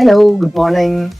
Hello, good morning.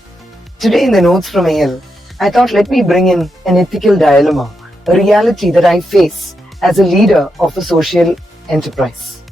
Today in the Notes from AL, I thought let me bring in an ethical dilemma, a reality that I face as a leader of a social enterprise.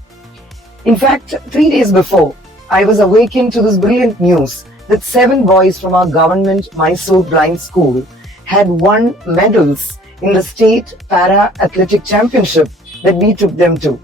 In fact, 3 days before, I was awakened to this brilliant news that 7 boys from our government Mysore Blind School had won medals in the state para-athletic championship that we took them to.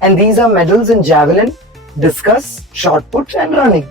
And these are medals in javelin, discus, shot put and running.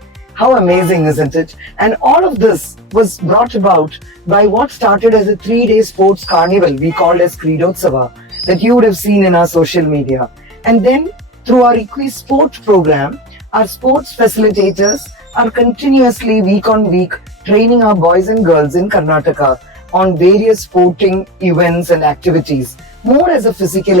How amazing, isn't it? And all of this was brought about by what started as a 3-day sports carnival we called as Creedotsava that you would have seen in our social media. And then through our EquiSport program, our sports facilitators are continuously week on week training our boys and girls in Karnataka on various sporting events and activities, more as a physical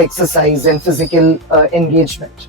exercise and physical engagement.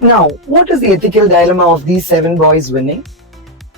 Now, what is the ethical dilemma of these 7 boys winning?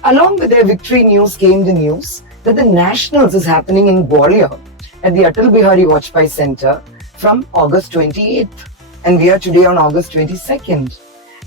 Along with their victory news came the news that the Nationals is happening in Gwalior at the Atal Bihari Vajpayee Center from August 28th. And we are today on August 22nd.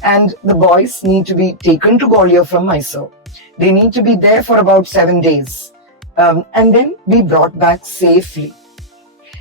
And the boys need to be taken to Gwalior from Mysore. They need to be there for about 7 days and then be brought back safely.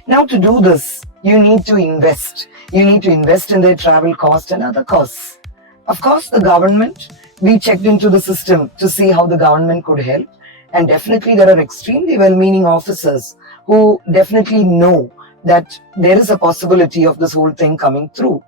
Now, to do this, you need to invest. You need to invest in their travel cost and other costs. Of course, the government, we checked into the system to see how the government could help. And definitely there are extremely well-meaning officers who definitely know that there is a possibility of this whole thing coming through.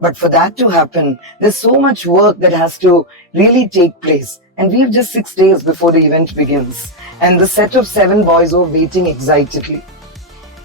But for that to happen, there's so much work that has to really take place. And we have just 6 days before the event begins. And the set of 7 boys were waiting excitedly.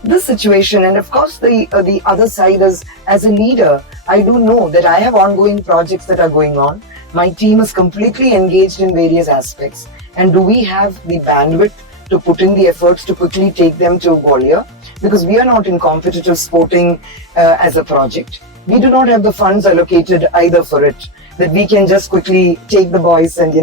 This situation, and of course the other side is, as a leader, I do know that I have ongoing projects that are going on. My team is completely engaged in various aspects. And do we have the bandwidth to put in the efforts to quickly take them to Gwalior? Because we are not in competitive sporting as a project. We do not have the funds allocated either for it, that we can just quickly take the boys and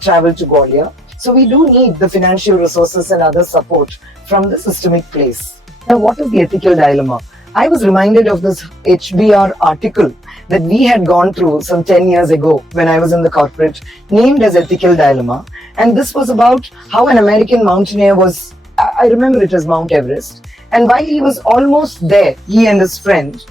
travel to Gwalior. So we do need the financial resources and other support from the systemic place. Now, what is the ethical dilemma? I was reminded of this HBR article that we had gone through some 10 years ago when I was in the corporate, named as Ethical Dilemma. And this was about how an American mountaineer was, I remember it as Mount Everest. And while he was almost there, he and his friend,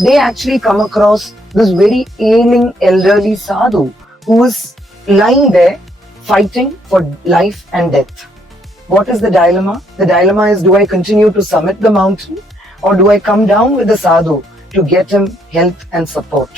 they actually come across this very ailing elderly sadhu who was lying there fighting for life and death. What is the dilemma? The dilemma is, do I continue to summit the mountain or do I come down with the sadhu to get him health and support?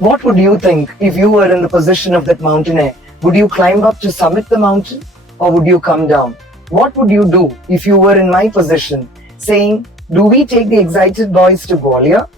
What would you think if you were in the position of that mountaineer? Would you climb up to summit the mountain or would you come down? What would you do if you were in my position, saying, do we take the excited boys to Gwalior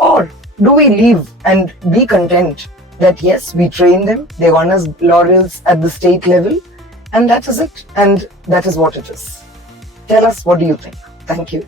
or do we leave and be content that yes, we train them, they won us laurels at the state level, and that is it, and that is what it is. Tell us, what do you think? Thank you.